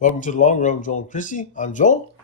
Welcome to the Long Run with Joel and Christy. I'm Joel.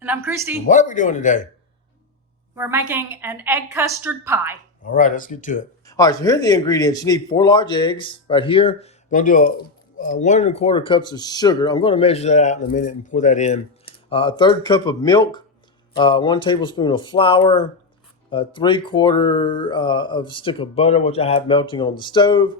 And I'm Christy. And what are we doing today? We're making an egg custard pie. All right, let's get to it. All right, so here are the ingredients. You need 4 large eggs right here. I'm going to do a 1 1/4 cups of sugar. I'm going to measure that out in a minute and pour that in. A 1/3 cup of milk, 1 tablespoon of flour, 3/4 of a stick of butter, which I have melting on the stove.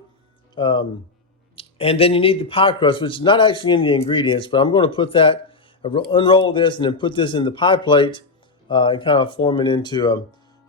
And then you need the pie crust, which is not actually in the ingredients, but I'm going to put that, unroll this, and then put this in the pie plate and kind of form it into a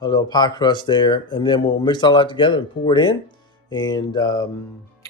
little pie crust there. And then we'll mix all that together and pour it in, and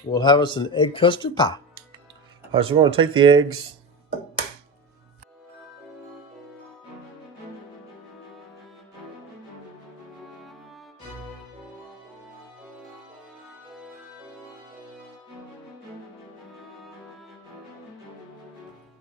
we'll have us an egg custard pie. All right, so we're going to take the eggs.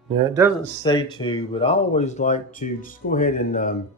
Now, it doesn't say to, but I always like to just go ahead and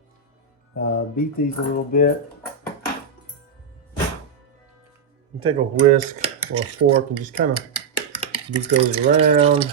beat these a little bit. And take a whisk or a fork and just kind of beat those around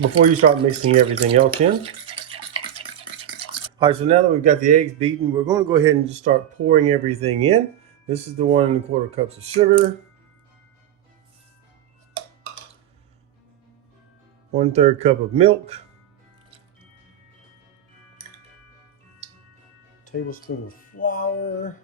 before you start mixing everything else in. All right, so now that we've got the eggs beaten, we're going to go ahead and just start pouring everything in. This is the 1 1/4 cups of sugar. 1/3 cup of milk, tablespoon of flour,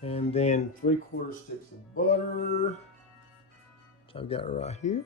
and then 3/4 sticks of butter, which I've got right here.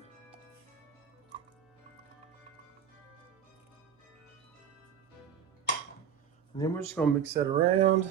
And then we're just going to mix that around.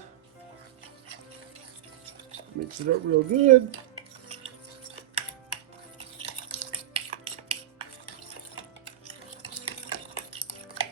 Mix it up real good.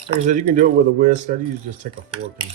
Like I said, you can do it with a whisk. I usually just take a fork and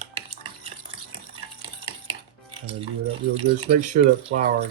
kind of do it up real good. Just make sure that flour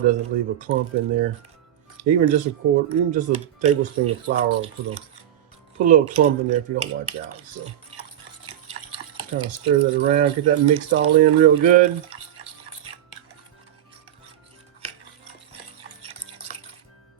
doesn't leave a clump in there. Even just a tablespoon of flour will put a little clump in there if you don't watch out. So kind of stir that around, get that mixed all in real good.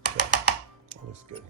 Okay, that looks good.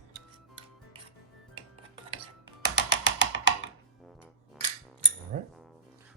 All right,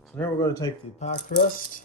so now we're going to take the pie crust.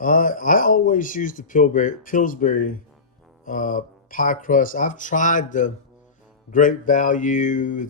I always use the Pillsbury pie crust. I've tried the Great Value,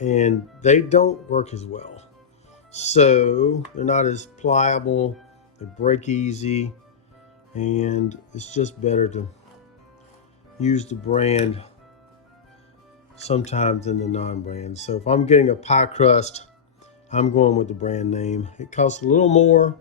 and they don't work as well. So they're not as pliable, they break easy, and it's just better to use the brand sometimes than the non-brand. So if I'm getting a pie crust, I'm going with the brand name. It costs a little more,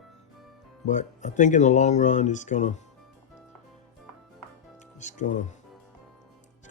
but I think in the long run it's gonna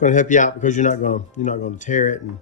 help you out because you're not gonna tear it, and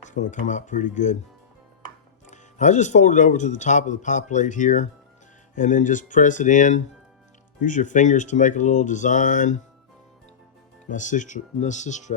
it's gonna come out pretty good. Now, I just fold it over to the top of the pie plate here, and then just press it in. Use your fingers to make a little design. My sister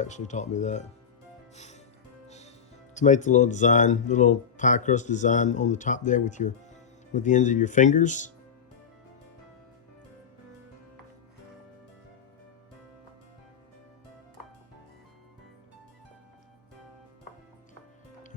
actually taught me that. To make the little design, the little pie crust design on the top there with the ends of your fingers.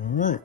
All right,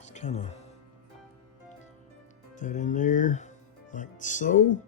just kind of put that in there like so.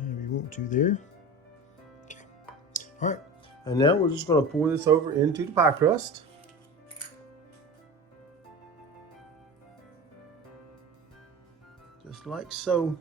However you want to there. Okay. All right, and now we're just going to pour this over into the pie crust. Just like so.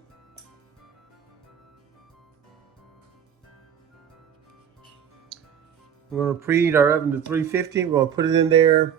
We're going to preheat our oven to 350. We're going to put it in there.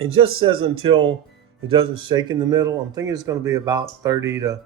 It just says until it doesn't shake in the middle. I'm thinking it's going to be about 30 to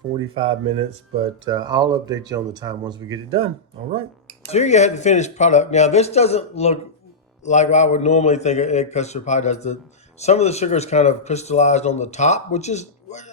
45 minutes, but I'll update you on the time once we get it done. All right. So here you have the finished product. Now, this doesn't look like I would normally think an egg custard pie does. Some of the sugar is kind of crystallized on the top, which is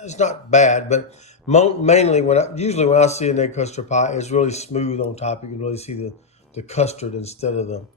it's not bad, but mainly usually when I see an egg custard pie, it's really smooth on top. You can really see the custard instead of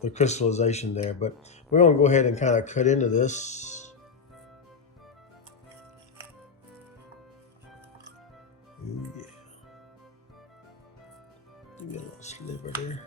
the crystallization there. But we're gonna go ahead and kind of cut into this. Ooh, yeah. Give me a little sliver there.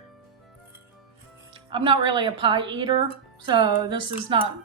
I'm not really a pie eater, so this is not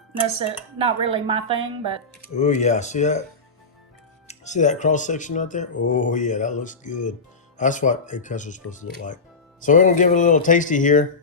really my thing, but Oh yeah, see that? See that cross section right there? Oh yeah, that looks good. That's what egg custard's supposed to look like. So we're gonna give it a little tasty here.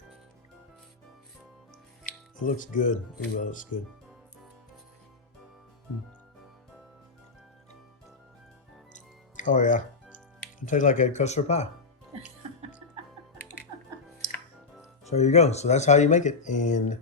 It looks good. Ooh, that looks good. Oh yeah, it tastes like egg custard pie. So there you go. So that's how you make it. And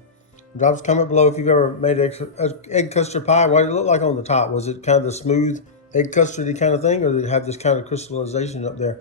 drop us a comment below if you've ever made egg custard pie. What did it look like on the top? Was it kind of the smooth egg custardy kind of thing, or did it have this kind of crystallization up there?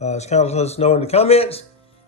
Just kind of let us know in the comments.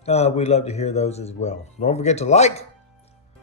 We'd love to hear those as well. Don't forget to like,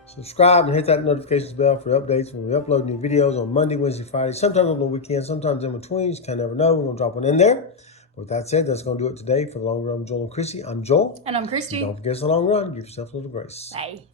subscribe, and hit that notifications bell for updates when we upload new videos on Monday, Wednesday, Friday, sometimes on the weekend, sometimes in between. You can never know. We're going to drop one in there. With that said, that's going to do it today for the long run. Joel and Chrissy. I'm Joel. and I'm Christy. Don't forget it's a long run. Give yourself a little grace. Bye.